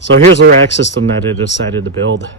So here's the rack system that I decided to build.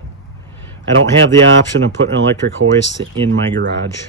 I don't have the option of putting an electric hoist in my garage,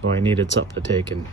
so I needed something to take and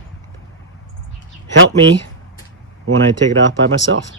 help me when I take it off by myself.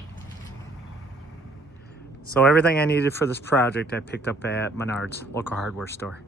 So everything I needed for this project I picked up at Menards, local hardware store.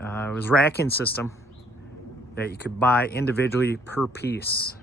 It was a racking system that you could buy individually per piece.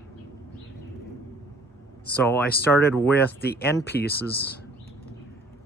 So I started with the end pieces,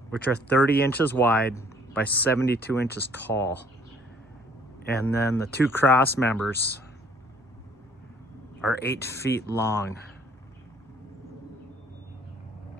which are 30 inches wide by 72 inches tall. And then the two cross members are 8 feet long.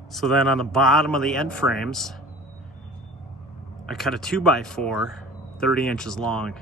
So then on the bottom of the end frames, I cut a 2x4, 30 inches long.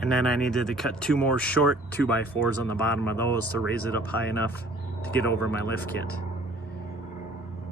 And then I needed to cut 2 more short 2x4s on the bottom of those to raise it up high enough to get over my lift kit.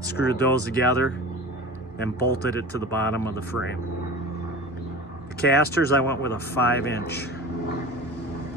Screwed those together, then bolted it to the bottom of the frame. The casters, I went with a 5-inch.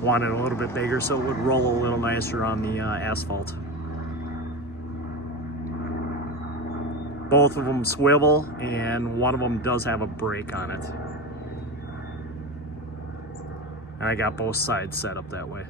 Wanted a little bit bigger so it would roll a little nicer on the asphalt. Both of them swivel, and one of them does have a brake on it. And I got both sides set up that way.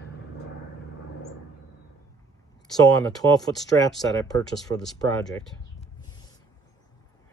So on the 12-foot straps that I purchased for this project,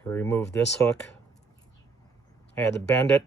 I removed this hook. I had to bend it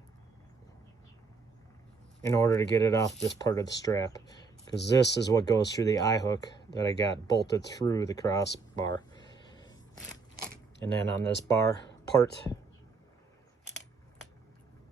in order to get it off this part of the strap, because this is what goes through the eye hook that I got bolted through the crossbar. And then on this bar part,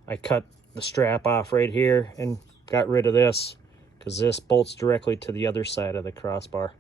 I cut the strap off right here and got rid of this, because this bolts directly to the other side of the crossbar.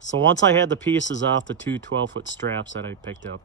So once I had the pieces off the two 12-foot straps that I picked up,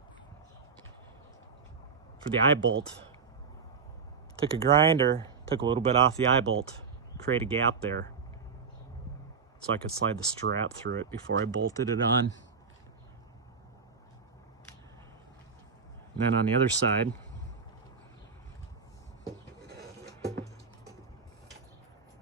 for the eye bolt, took a grinder, took a little bit off the eye bolt, create a gap there, so I could slide the strap through it before I bolted it on. And then on the other side,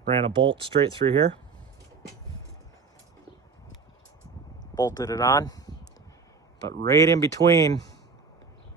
ran a bolt straight through here, bolted it on, but right in between,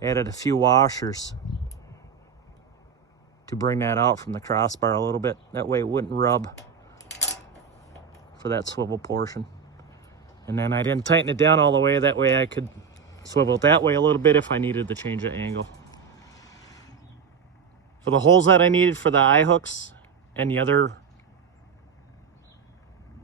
added a few washers to bring that out from the crossbar a little bit. That way it wouldn't rub for that swivel portion. And then I didn't tighten it down all the way, that way I could swivel it that way a little bit if I needed to change the angle. For the holes that I needed for the eye hooks and the other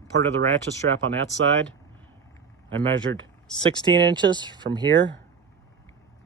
part of the ratchet strap on that side, I measured 16 inches from here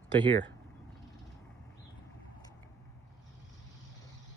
to here.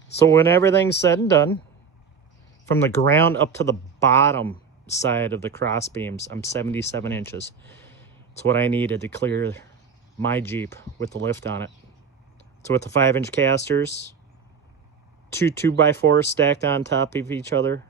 So when everything's said and done, from the ground up to the bottom side of the cross beams, I'm 77 inches. It's what I needed to clear my Jeep with the lift on it. So with the 5-inch casters, two 2x4s stacked on top of each other,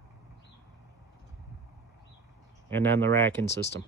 and then the racking system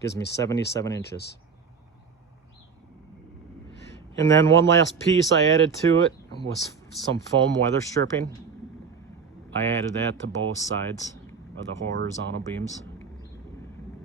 gives me 77 inches. And then one last piece I added to it was some foam weather stripping. I added that to both sides of the horizontal beams.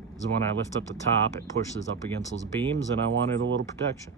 Because when I lift up the top, it pushes up against those beams, and I wanted a little protection.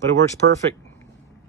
But it works perfect.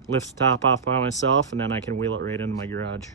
Lift the top off by myself, and then I can wheel it right into my garage.